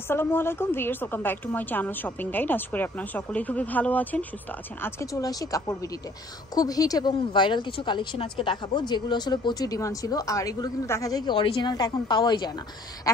আসসালামু আলাইকুম viewers, welcome back to my channel shopping guide. আশা করি আপনারা সকলেই খুবই ভালো আছেন, সুস্থ আছেন। আজকে চলে আসি কাপড় বিডিতে খুব হিট এবং ভাইরাল কিছু কালেকশন আজকে দেখাবো, যেগুলো আসলে প্রচুর ডিমান্ড ছিল। আর এগুলো কিন্তু দেখা যায় কি অরিজিনালটা এখন পাওয়াই যায় না।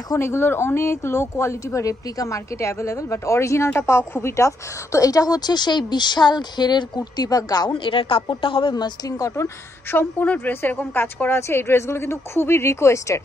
এখন এগুলোর অনেক লো কোয়ালিটি বা রেপ্লিকা মার্কেটে অ্যাভেলেবেল, বাট অরিজিনালটা পাওয়া খুবই টাফ। তো এটা হচ্ছে সেই বিশাল ঘেরের কুর্তি বা গাউন। এটার কাপড়টা হবে মাসলিন কটন, সম্পূর্ণ ড্রেস এরকম কাজ করা আছে। এই ড্রেসগুলো কিন্তু খুবই রিকোয়েস্টেড,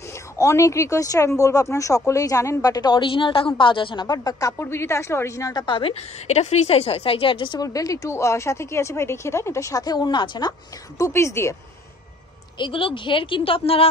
অনেক রিকোয়েস্টেড আমি বলবো, আপনারা সকলেই জানেন। বাট এটা অরিজিনালটা এখন পাওয়া যাচ্ছে না, বাট কাপড় বিড়িতে আসলে অরিজিনালটা পাবেন। এটা ফ্রি সাইজ হয়, সাইজে অ্যাডজাস্টেবল বেল্ট। একটু সাথে কি আছে ভাই দেখিয়ে দেন। এটার সাথে ওড়না আছে না, 2 পিস দিয়ে। এগুলো ঘের কিন্তু আপনারা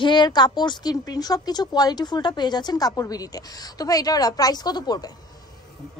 ঘের কাপড় স্কিন প্রিন্ট সবকিছু কোয়ালিটি ফুলটা পেয়ে যাচ্ছেন কাপড় বিড়িতে। তো ভাই এটার প্রাইস কত পড়বে?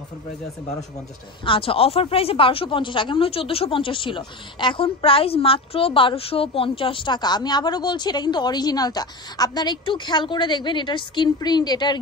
অফার প্রাইসে আছে 1250 টাকা। আচ্ছা, অফার প্রাইসে 1250, আগে মনে হয় 1450 ছিল, এখন প্রাইস মাত্র 1250 টাকা। আমি আবারও বলছি, এটা কিন্তু অরিজিনালটা। আপনারা একটু খেয়াল করে দেখবেন, এটার স্কিন প্রিন্ট, এটার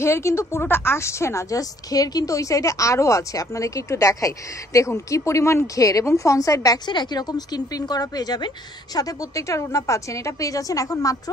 ঘের কিন্তু পুরোটা আসছে না, জাস্ট ঘের কিন্তু ওই সাইডে আরও আছে। আপনাদেরকে একটু দেখাই, দেখুন কি পরিমাণ ঘের, এবং ফ্রন্ট সাইড ব্যাক সাইড একই রকম স্কিন প্রিন্ট করা পেয়ে যাবেন। সাথে প্রত্যেকটা ওড়না পাচ্ছেন। এটা পেয়ে যাচ্ছেন এখন মাত্র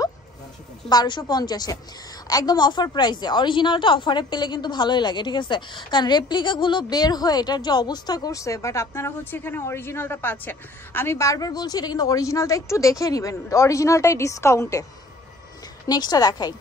1250-এ, একদম অফার প্রাইসে। অরিজিনালটা অফারে পেলে কিন্তু ভালোই লাগে, ঠিক আছে, কারণ রেপ্লিকাগুলো বের হয়ে এটার যে অবস্থা করছে, বাট আপনারা হচ্ছে এখানে অরিজিনালটা পাচ্ছেন। আমি বারবার বলছি, এটা কিন্তু অরিজিনালটা একটু দেখে নেবেন, অরিজিনালটাই ডিসকাউন্টে। নেক্সটটা দেখাই,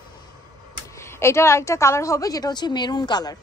এটার আরেকটা কালার হবে যেটা হচ্ছে মেরুন কালার।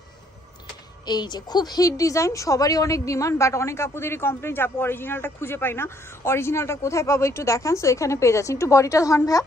এই যে খুব হিট ডিজাইন, সবারই অনেক ডিমান্ড, বাট অনেক আপুদেরই কমপ্লেন, আপু অরিজিনালটা খুঁজে পাই না, অরিজিনালটা কোথায় পাবো একটু দেখান। সো এখানে পেয়ে যাচ্ছেন, একটু বডিটা ধন ভাইয়া।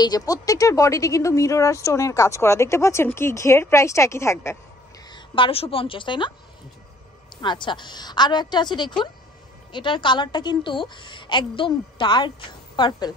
এই যে প্রত্যেকটার বডিতে কিন্তু মিরর আর স্টোনের কাজ করা, দেখতে পাচ্ছেন কি ঘের। প্রাইসটা একই থাকবে 1250, তাই না? আচ্ছা, আরও একটা আছে দেখুন, এটার কালারটা কিন্তু একদম ডার্ক পার্পল।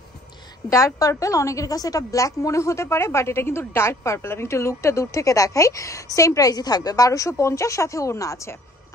ডার্ক পার্পল, অনেকের কাছে এটা ব্ল্যাক মনে হতে পারে, বাট এটা কিন্তু ডার্ক পার্পল। আমি একটু লুকটা দূর থেকে দেখাই, সেম প্রাইসই থাকবে 1250, সাথে ওড়না আছে।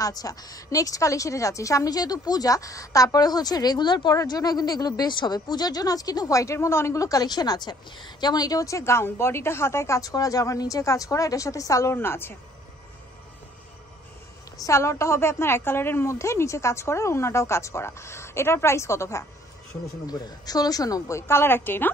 আচ্ছা, নেক্সট কালেকশনে যাচ্ছি। সামনে যেহেতু পূজা, তারপরে হচ্ছে রেগুলার পরার জন্য কিন্তু এগুলো বেস্ট হবে। পূজার জন্য আজ কিন্তু হোয়াইটের মধ্যে অনেকগুলো কালেকশন আছে। যেমন এটা হচ্ছে গাউন, বডিটা হাতায় কাজ করা, জামার নিচে কাজ করা, এটার সাথে সালোয়ার আছে। সালোয়ারটা হবে আপনার এক কালারের মধ্যে, নিচে কাজ করা, ওড়নাটাও কাজ করা। এটার প্রাইস কত ভাই? 1690 টাকা। 1690, কালার একটাই না?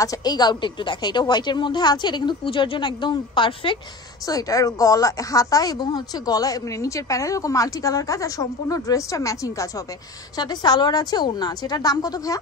আচ্ছা, এই গাউনটা একটু দেখা, এটা হোয়াইটের মধ্যে আছে, এটা কিন্তু পূজার জন্য একদম পারফেক্ট। সো এটার গলা, হাতা এবং হচ্ছে গলায় মানে নিচের প্যানেলে এরকম মাল্টি কালার কাজ, আর সম্পূর্ণ ড্রেসটা ম্যাচিং কাজ হবে, সাথে সালোয়ার আছে, ওড়না আছে। এটার দাম কত ভাইয়া?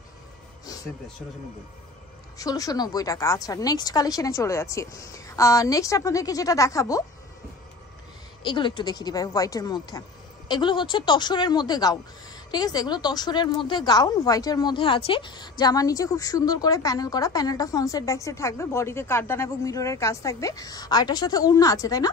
1690 টাকা। আচ্ছা, নেক্সট কালেকশনে চলে যাচ্ছি। নেক্সট আপনাদেরকে যেটা দেখাবো, এগুলো একটু দেখিয়ে দিই ভাই, হোয়াইটের মধ্যে। এগুলো হচ্ছে তসরের মধ্যে গাউন, ঠিক আছে, এগুলো তসরের মধ্যে গাউন, হোয়াইটের মধ্যে আছে। জামার নিচে খুব সুন্দর করে প্যানেল করা, প্যানেলটা ফ্রন্ট সাইড ব্যাক সাইড থাকবে, বডিতে কারদানা এবং মিররের কাজ থাকবে, আর এটার সাথে ওড়না আছে, তাই না?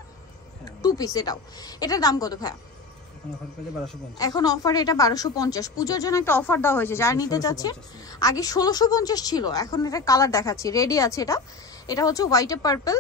2 পিস। এটাও, এটার দাম কত ভাইয়া? এখন অফারে এটা 1250। পুজোর জন্য একটা অফার দেওয়া হয়েছে, যারা নিতে চাচ্ছে। আগে 1650 ছিল, এখন এটা কালার দেখাচ্ছি, রেডি আছে। এটা হচ্ছে হোয়াইটে পার্পল,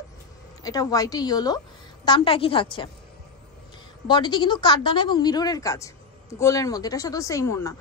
এটা হোয়াইটে ইয়েলো, দামটা একই থাকছে। বডিতে কিন্তু কারদানা এবং মিররের কাজ গোলের মধ্যে, এটার সাথে সেম ওড়না।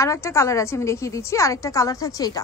আরও একটা কালার আছে, আমি দেখিয়ে দিচ্ছি। আরেকটা কালার থাকছে, এটা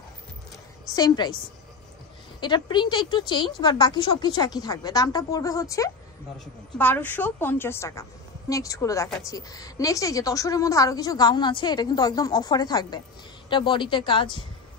সেম প্রাইস। এটা প্রিন্টটা একটু চেঞ্জ, বাট বাকি সব কিছু একই থাকবে। দামটা পড়বে হচ্ছে 1250 টাকা। নেক্সট গুলো দেখাচ্ছি। নেক্সট এই যে তসরের মধ্যে আরও কিছু গাউন আছে, এটা কিন্তু একদম অফারে থাকবে। এটা বডিতে কাজ,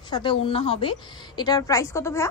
সাথে ওড়না হবে। এটার প্রাইস কত ভাইয়া?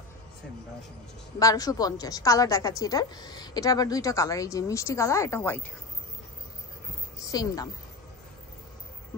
1250। কালার দেখাচ্ছি এটার, এটা আবার দুইটা কালার, এই যে মিষ্টি কালার, এটা হোয়াইট, সেম দাম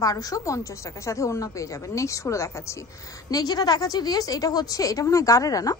1250 টাকা, সাথে ওড়না পেয়ে যাবেন। নেক্সট গুলো দেখাচ্ছি। নেক্সট যেটা দেখাচ্ছি ভিউয়ার্স, এটা হচ্ছে, এটা মনে হয় গারেরা না?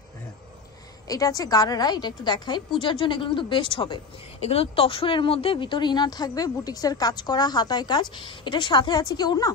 এটা আছে গারেরা, এটা একটু দেখাই। পূজার জন্য এগুলো কিন্তু বেস্ট হবে। এগুলো তসরের মধ্যে, ভিতরে ইনার থাকবে, বুটিক্সের কাজ করা, হাতায় কাজ। এটার সাথে আছে কি ওড়না?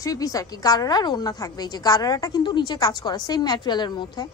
3 পিস আর কি, গারেরা আর ওড়না থাকবে। এই যে গারেরাটা কিন্তু নিচে কাজ করা, সেম ম্যাটেরিয়ালের মধ্যে।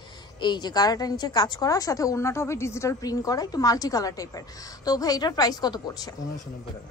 এই যে গাড়াটা নিচে কাজ করা, সাথে ওড়নাটা হবে ডিজিটাল প্রিন্ট করা, একটু মাল্টি কালার টাইপের। তো ভাই এটার প্রাইস কত পড়ছে?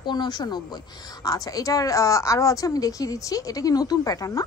1590। আচ্ছা, এটার আরো আছে, আমি দেখিয়ে দিচ্ছি। এটা কি নতুন প্যাটার্ন না?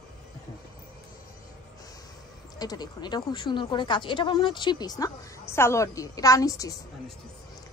এটা দেখুন, এটা খুব সুন্দর করে কাজ। এটা মনে হয় 3 পিস না, সালোয়ার দিয়ে। এটা আনস্টিচ,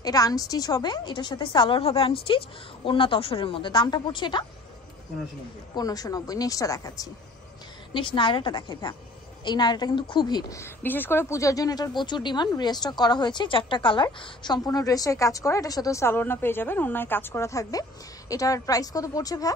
এটা আনস্টিচ হবে, এটার সাথে সালোয়ার হবে আনস্টিচ, ওড়না তসরের মধ্যে। দামটা পড়ছে এটা 1590। নেক্সটটা দেখাচ্ছি। নেক্সট নায়রাটা দেখাই ভাই। এই নায়রাটা কিন্তু খুব হিট, বিশেষ করে পূজার জন্য এটার প্রচুর ডিমান্ড। রিস্টক করা হয়েছে, 4টা কালার, সম্পূর্ণ ড্রেসটাই কাজ করা। এটার সাথে সালোয়ার পেয়ে যাবেন, ওড়নায় কাজ করা থাকবে। এটার প্রাইস কত পড়ছে ভাই?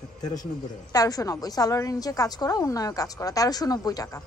1390। সালোয়ারের নিচে কাজ করা, ওড়নায়ও কাজ করা, 1390 টাকা।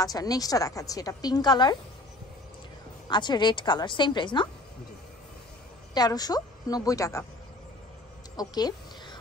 আচ্ছা, নেক্সটটা দেখাচ্ছি। এটা পিঙ্ক কালার, আচ্ছা রেড কালার, সেম প্রাইস না? জি 1390 টাকা। ওকে,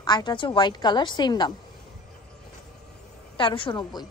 আর এটা হচ্ছে হোয়াইট কালার, সেম দাম 1390।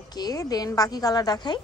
ওকে, দেন বাকি কালার দেখাই।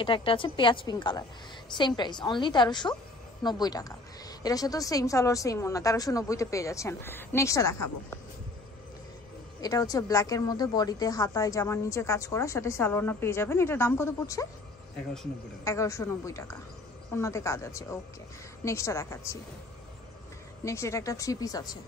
এটা একটা আছে পেঁয়াজ pink colour, same price only 1390 টাকা। এটার সাথে সেম সালোয়ার সেম ওড়না, 1390-তে পেয়ে যাচ্ছেন। নেক্সটটা দেখাবো, এটা হচ্ছে ব্ল্যাকের মধ্যে, বডিতে হাতায় জামার নিচে কাজ করা, সাথে সালোয়ারটা পেয়ে যাবেন। এটার দাম কত পড়ছে? 1190 টাকা। 1190 টাকা, ওড়নাতে কাজ আছে। ওকে, নেক্সটটা দেখাচ্ছি। নেক্সট এটা একটা 3 পিস আছে,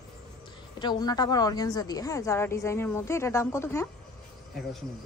এটা ওড়নাটা আবার অর্গানজা দিয়ে, হ্যাঁ যারা ডিজাইনের মধ্যে। এটার দাম কত ভাইয়া?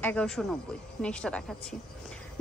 1190। নেক্সটটা দেখাচ্ছি।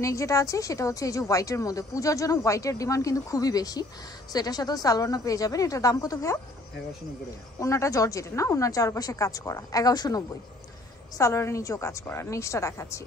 নেক্সট যেটা আছে সেটা হচ্ছে এই যে হোয়াইটের মধ্যে, পূজার জন্য হোয়াইটের ডিমান্ড কিন্তু খুবই বেশি, সো এটার সাথেও সালোয়ারটা পেয়ে যাবেন। এটার দাম কত ভাইয়া? 1190 টাকা। ওড়নাটা জর্জেটের না, ওড়নার চারপাশে কাজ করা, 1190, সালোয়ারের নিচেও কাজ করা। নেক্সটটা দেখাচ্ছি।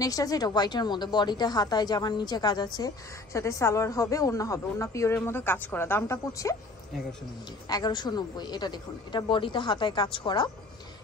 নেক্সট আছে এটা হোয়াইটের মধ্যে, বডিতে হাতায় জামার নিচে কাজ আছে, সাথে সালোয়ার হবে, ওড়না হবে, ওড়না পিওরের মধ্যে কাজ করা। দামটা পড়ছে 1190। এটা দেখুন, এটা বডিতে হাতায় কাজ করা,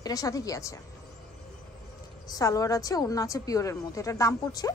এটার সাথে কি আছে? সালোয়ার আছে, ওড়না আছে পিওরের মধ্যে। এটার দাম পড়ছে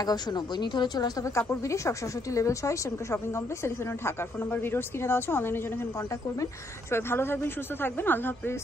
1190। নিতে হলে চলে আসতে হবে কাপড় বিড়ি, সব 67 লেভেল 6, শ্রমকে শপিং কমপ্লেক্স, টেলিফোন ঢাকার। ফোন নাম্বার ভিডিওর স্ক্রিনে দেওয়া আছে, অনলাইনের জন্য এখানে কন্ট্যাক্ট করবেন। সবাই ভালো থাকবেন, সুস্থ থাকবেন, আল্লাহ হাফেজ।